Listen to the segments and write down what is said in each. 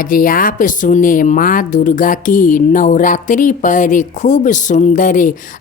आज आप सुने माँ दुर्गा की नवरात्रि पर खूब सुंदर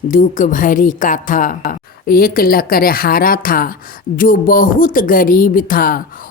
दुख भरी कथा। एक लकड़हारा था जो बहुत गरीब था।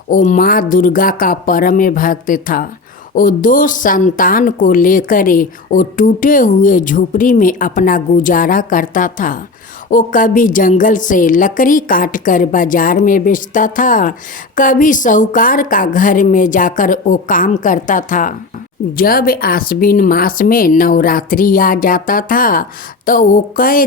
वो माँ दुर्गा का परम भक्त था। वो दो संतान को लेकर वो टूटे हुए झोपड़ी में अपना गुजारा करता था। वो कभी जंगल से लकड़ी काट कर बाजार में बेचता था, कभी साहूकार का घर में जाकर वो काम करता था। जब आश्विन मास में नवरात्रि आ जाता था तो वो कई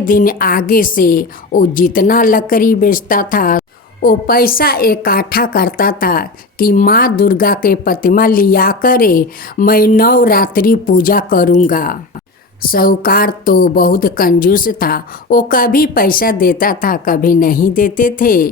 दिन आगे से वो जितना लकड़ी बेचता था वो पैसा इकट्ठा करता था कि माँ दुर्गा के प्रतिमा लिया करे मैं नवरात्रि पूजा करूँगा। साहूकार तो बहुत कंजूस था। वो कभी पैसा देता था, कभी नहीं देते थे।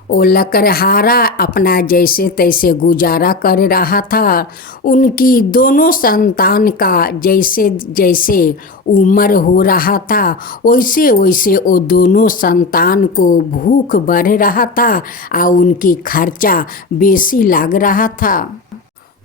वो लकड़हारा अपना जैसे तैसे गुजारा कर रहा था। उनकी दोनों संतान का जैसे जैसे उम्र हो रहा था वैसे वैसे वो दोनों संतान को भूख बढ़ रहा था और उनकी खर्चा बेसी लग रहा था।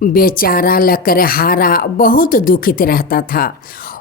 बेचारा लकड़हारा बहुत दुखित रहता था।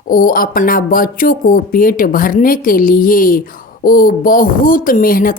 वो अपना बच्चों को पेट भरने के लिए वो बहुत मेहनत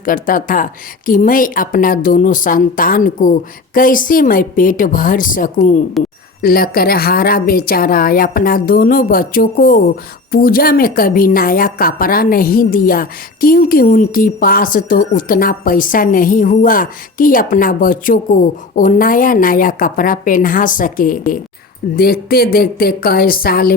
करता था कि मैं अपना दोनों संतान को कैसे मैं पेट भर सकूं। लकड़हारा बेचारा अपना दोनों बच्चों को पूजा में कभी नया कपड़ा नहीं दिया, क्योंकि उनके पास तो उतना पैसा नहीं हुआ कि अपना बच्चों को वो नया कपड़ा पहना सके। देखते देखते कई साल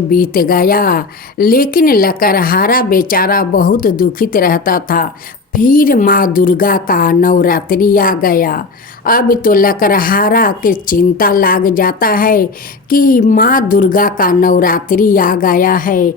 बीत गया, लेकिन लकड़हारा बेचारा बहुत दुखित रहता था। फिर माँ दुर्गा का नवरात्रि आ गया। अब तो लकड़हारा के चिंता लग जाता है कि माँ दुर्गा का नवरात्रि आ गया है,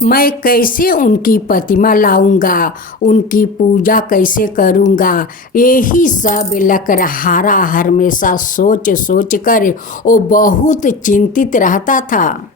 मैं कैसे उनकी प्रतिमा लाऊंगा, उनकी पूजा कैसे करूंगा। यही सब लकड़हारा हमेशा सोच कर वो बहुत चिंतित रहता था।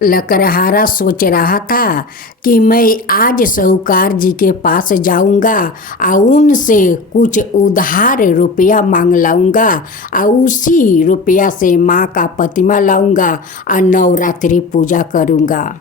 लकड़हारा सोच रहा था कि मैं आज साहूकार जी के पास जाऊंगा और उनसे कुछ उधार रुपया मांग लाऊंगा और उसी रुपया से माँ का प्रतिमा लाऊंगा और नवरात्रि पूजा करूंगा।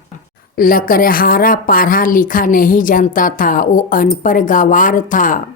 लकड़हारा पढ़ा लिखा नहीं जानता था, वो अनपढ़ गंवार था।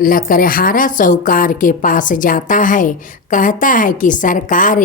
लकड़हारा साहूकार के पास जाता है, कहता है कि सरकार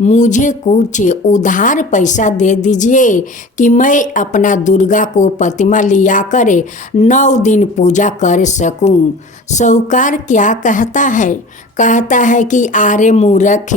मुझे कुछ उधार पैसा दे दीजिए कि मैं अपना दुर्गा को प्रतिमा लिया कर 9 दिन पूजा कर सकूं। साहूकार क्या कहता है कि अरे मूर्ख,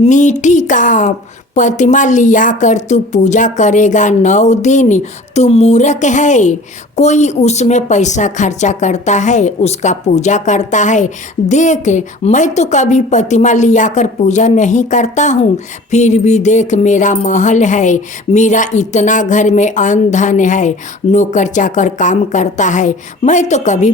मिट्टी का प्रतिमा लिया कर तू पूजा करेगा 9 दिन, तू मूर्ख है। कोई उसमें पैसा खर्चा करता है, उसका पूजा करता है। देख, मैं तो कभी प्रतिमा लिया कर पूजा नहीं करता हूँ, फिर भी देख मेरा महल है, मेरा इतना घर में अन्न धन है, नौकर चाकर काम करता है, मैं तो कभी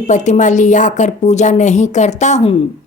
प्रतिमा लिया कर पूजा नहीं करता हूँ।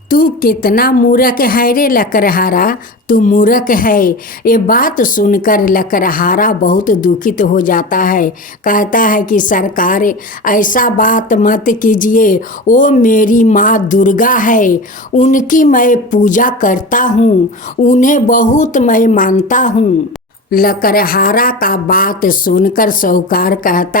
तू कितना मूर्ख है रे लकड़हारा, तू मूर्ख है। ये बात सुनकर लकड़हारा बहुत दुखित हो जाता है। कहता है कि सरकार ऐसा बात मत कीजिए, वो मेरी माँ दुर्गा है, उनकी मैं पूजा करता हूँ, उन्हें बहुत मैं मानता हूँ। लकड़हारा का बात सुनकर साहूकार कहता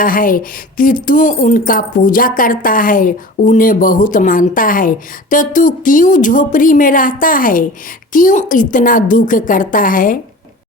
है कि तू उनका पूजा करता है, उन्हें बहुत मानता है, तो तू क्यों झोपड़ी में रहता है, क्यों इतना दुख करता है।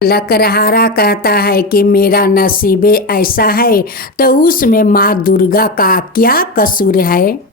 लकड़हारा कहता है कि मेरा नसीबे ऐसा है तो उसमें माँ दुर्गा का क्या कसूर है।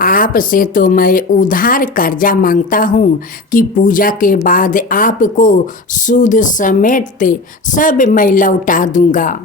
आपसे तो मैं उधार कर्जा मांगता हूँ कि पूजा के बाद आपको सूद समेत सब मैं लौटा दूंगा।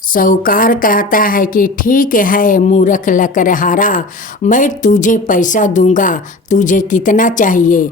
साहूकार कहता है कि ठीक है मूर्ख लकड़हारा, मैं तुझे पैसा दूंगा, तुझे कितना चाहिए।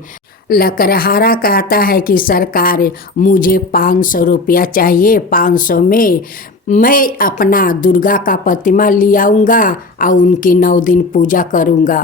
लकड़हारा कहता है कि सरकार मुझे 500 रुपया चाहिए, 500 में मैं अपना दुर्गा का प्रतिमा ले आऊँगा और उनकी 9 दिन पूजा करूँगा।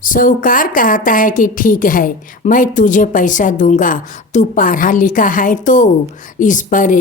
साहूकार कहता है कि ठीक है, मैं तुझे पैसा दूंगा, तू पढ़ा लिखा है तो इस पर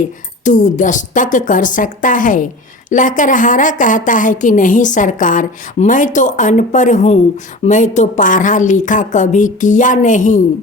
तू दस्तक कर सकता है। लकड़हारा कहता है कि नहीं सरकार, मैं तो अनपढ़ हूँ, मैं तो पढ़ा लिखा कभी किया नहीं।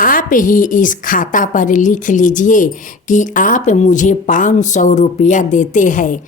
आप ही इस खाता पर लिख लीजिए कि आप मुझे 500 रुपया देते हैं।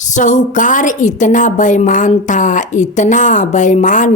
साहूकार इतना बेईमान था, इतना बेईमान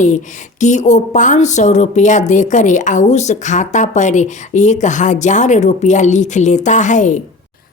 कि वो 500 रुपया देकर उस खाता पर 1000 रुपया लिख लेता है।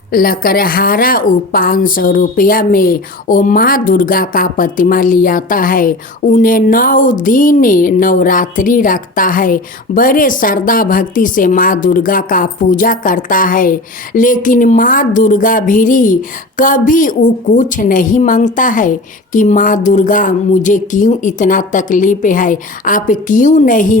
लकड़हारा वो 500 रुपया में वो माँ दुर्गा का प्रतिमा ले आता है। उन्हें 9 दिन नवरात्रि रखता है। बड़े श्रद्धा भक्ति से माँ दुर्गा का पूजा करता है। लेकिन माँ दुर्गा भी कभी वो कुछ नहीं मांगता है कि माँ दुर्गा मुझे क्यों इतना तकलीफ है, आप क्यों नहीं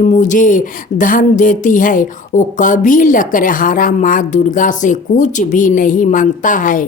मुझे धन देती है। वो कभी लकड़हारा माँ दुर्गा से कुछ भी नहीं मांगता है।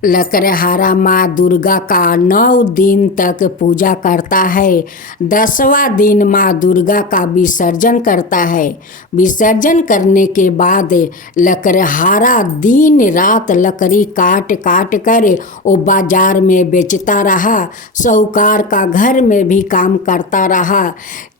लकड़हारा माँ दुर्गा का 9 दिन तक पूजा करता है। 10वां दिन माँ दुर्गा का विसर्जन करता है। विसर्जन करने के बाद लकड़हारा दिन रात लकड़ी काट काट कर वो बाजार में बेचता रहा। साहूकार का घर में भी काम करता रहा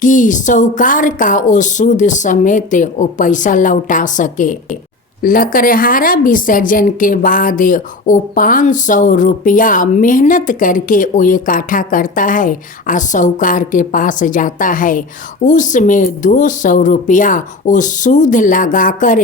कि साहूकार का वो सूद समेत वो पैसा लौटा सके। लकड़हारा विसर्जन के बाद वो 500 रुपया मेहनत करके वो इकट्ठा करता है और साहूकार के पास जाता है। उसमें 200 रुपया वो सूद लगाकर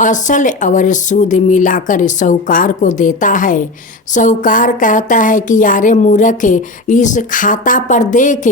असल और सूद मिलाकर साहूकार को देता है। साहूकार कहता है कि यारे मूर्ख, इस खाता पर देख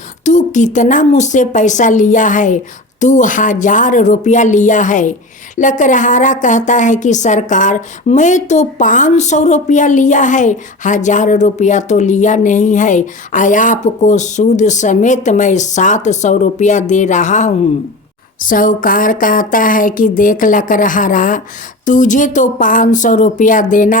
तू कितना मुझसे पैसा लिया है, तू 1000 रुपया लिया है। लकड़हारा कहता है कि सरकार मैं तो 500 रुपया लिया है, 1000 रुपया तो लिया नहीं है। आपको सूद समेत मैं 700 रुपया दे रहा हूँ। साहूकार कहता है कि देख लकड़हारा, तुझे तो 500 रुपया देना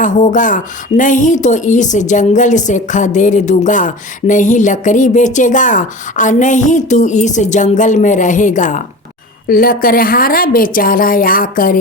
होगा, नहीं तो इस जंगल से खदेड़ दूंगा, नहीं लकड़ी बेचेगा और नहीं तू इस जंगल में रहेगा। लकड़हारा बेचारा आकर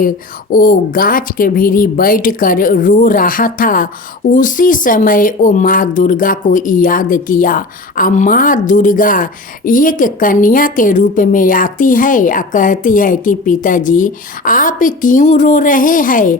वो गाछ के भीरी बैठकर रो रहा था। उसी समय वो माँ दुर्गा को याद किया और माँ दुर्गा एक कन्या के रूप में आती है और कहती है कि पिताजी आप क्यों रो रहे हैं,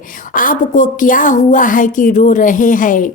आपको क्या हुआ है कि रो रहे हैं।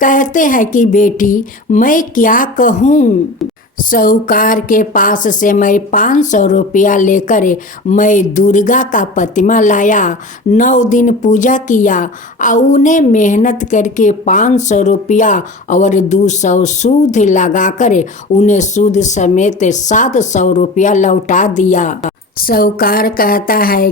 कहते हैं कि बेटी मैं क्या कहूँ, साहूकार के पास से मैं 500 रुपया लेकर मैं दुर्गा का प्रतिमा लाया, 9 दिन पूजा किया और उन्हें मेहनत करके 500 रुपया और 200 सूद लगाकर उन्हें सूद समेत 700 रुपया लौटा दिया। साहूकार कहता है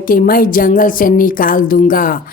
कि मैं जंगल से निकाल दूंगा,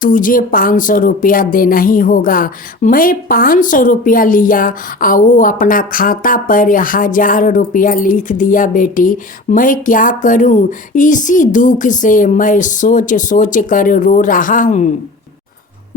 तुझे 500 रुपया देना ही होगा। मैं 500 रुपया लिया और वो अपना खाता पर 1000 रुपया लिख दिया। बेटी मैं क्या करूं, इसी दुख से मैं सोच सोच कर रो रहा हूँ।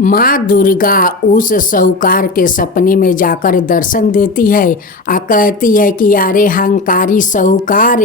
माँ दुर्गा उस साहूकार के सपने में जाकर दर्शन देती है और कहती है कि अरे हंकारी साहूकार,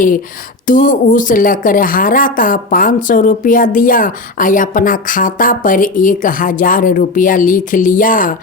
तू उस लकड़हारा का 500 रुपया दिया और अपना खाता पर 1000 रुपया लिख लिया।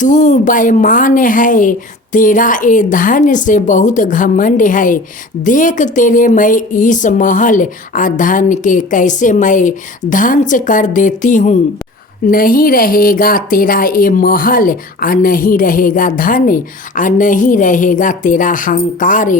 तू बेईमान है, तेरा ये धन से बहुत घमंड है। देख तेरे मैं इस महल और धन के कैसे मैं ध्वंस कर देती हूँ। नहीं रहेगा तेरा ये महल और नहीं रहेगा धन और नहीं रहेगा तेरा अहंकार।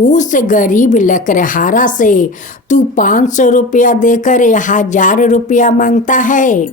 उस गरीब लकड़हारा से तू 500 रुपया देकर 1000 रुपया मांगता है।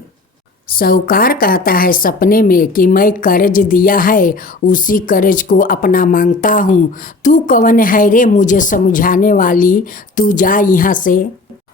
साहूकार कहता है सपने में कि मैं कर्ज दिया है, उसी कर्ज को अपना मांगता हूँ। तू कौन है रे मुझे समझाने वाली, तू जा यहाँ से।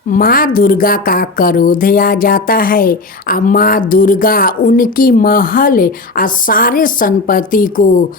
माँ दुर्गा का क्रोध आ जाता है और माँ दुर्गा उनकी महल और सारे संपत्ति को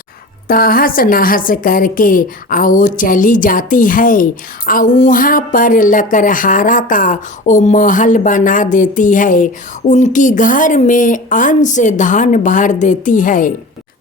तहस नहस करके वो चली जाती है और वहाँ पर लकड़हारा का वो महल बना देती है। उनकी घर में अन्न से धन भर देती है।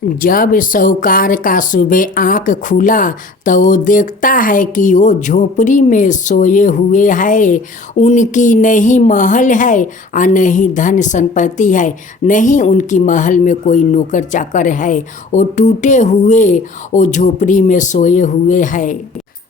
जब साहूकार का सुबह आँख खुला तो वो देखता है कि वो झोपड़ी में सोए हुए है। उनकी नहीं महल है और नहीं धन संपत्ति है, नहीं उनकी महल में कोई नौकर चाकर है। वो टूटे हुए वो झोपड़ी में सोए हुए है।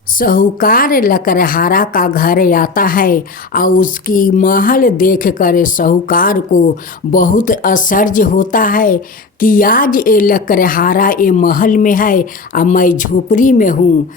साहूकार लकड़हारा का घर आता है और उसकी महल देखकर साहूकार को बहुत आश्चर्य होता है कि आज ये लकड़हारा ये महल में है और मैं झोपड़ी में हूँ।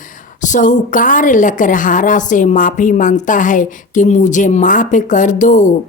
साहूकार लकड़हारा से माफ़ी मांगता है कि मुझे माफ़ कर दो,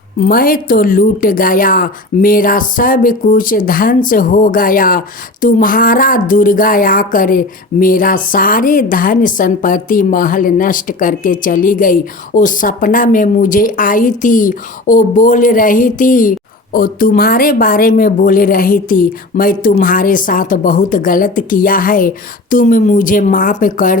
मैं तो लूट गया, मेरा सब कुछ ध्वंस हो गया। तुम्हारा दुर्गा आकर मेरा सारे धन संपत्ति महल नष्ट करके चली गई। वो सपना में मुझे आई थी, वो बोल रही थी, वो तुम्हारे बारे में बोल रही थी, मैं तुम्हारे साथ बहुत गलत किया है, तुम मुझे माफ़ कर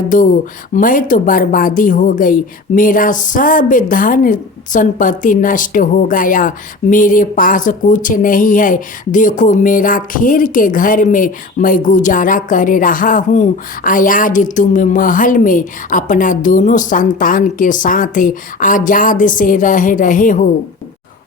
दो। मैं तो बर्बादी हो गई, मेरा सब धन संपत्ति नष्ट हो गया, मेरे पास कुछ नहीं है। देखो मेरा खीर के घर में मैं गुजारा कर रहा हूँ। आज तुम महल में अपना दोनों संतान के साथ आज़ाद से रह रहे हो।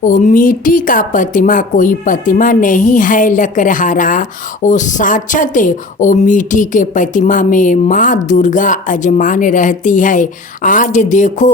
ओ मिट्टी का प्रतिमा कोई प्रतिमा नहीं है लकड़हारा, ओ साक्षात ओ मिट्टी के प्रतिमा में माँ दुर्गा अजमान रहती है। आज देखो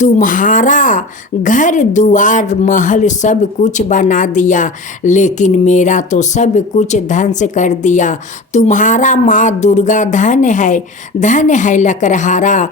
तुम्हारा घर दुआर महल सब कुछ बना दिया, लेकिन मेरा तो सब कुछ ध्वंस कर दिया। तुम्हारा माँ दुर्गा धन है लकड़हारा।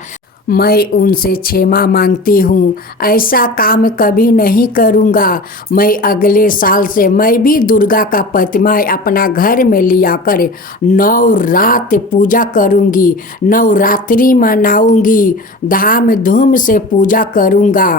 मैं उनसे क्षमा मांगती हूँ, ऐसा काम कभी नहीं करूँगा। मैं अगले साल से मैं भी दुर्गा का प्रतिमा अपना घर में लिया कर 9 रात पूजा करूँगी, नवरात्रि मनाऊँगी, धाम धूम से पूजा करूँगा।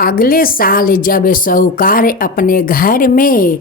अगले साल जब साहूकार अपने घर में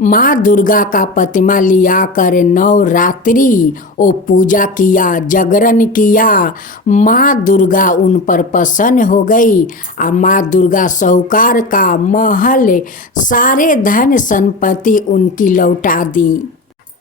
माँ दुर्गा का प्रतिमा लिया कर नवरात्रि ओ पूजा किया, जागरण किया, माँ दुर्गा उन पर प्रसन्न हो गई और माँ दुर्गा साहूकार का महल सारे धन संपत्ति उनकी लौटा दी।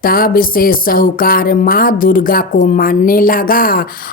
तब से साहूकार माँ दुर्गा को मानने लगा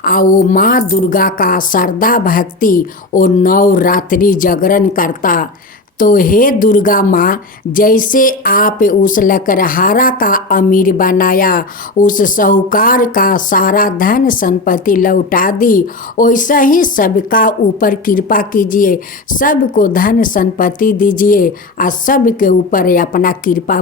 और वो माँ दुर्गा का श्रद्धा भक्ति वो नवरात्रि जागरण करता। तो हे दुर्गा माँ, जैसे आप उस लकड़हारा का अमीर बनाया, उस साहूकार का सारा धन संपत्ति लौटा दी, वैसा ही सबका ऊपर कृपा कीजिए, सबको धन संपत्ति दीजिए और सबके ऊपर अपना कृपा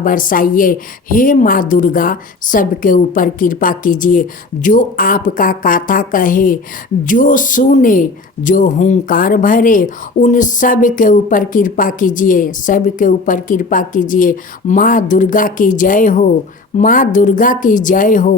बरसाइए। हे माँ दुर्गा, सबके ऊपर कृपा कीजिए। जो आपका कथा कहे, जो सुने, जो हुंकार भरे, उन सब के ऊपर कृपा कीजिए, सबके ऊपर कृपा कीजिए। माँ दुर्गा की जय हो, माँ दुर्गा की जय हो।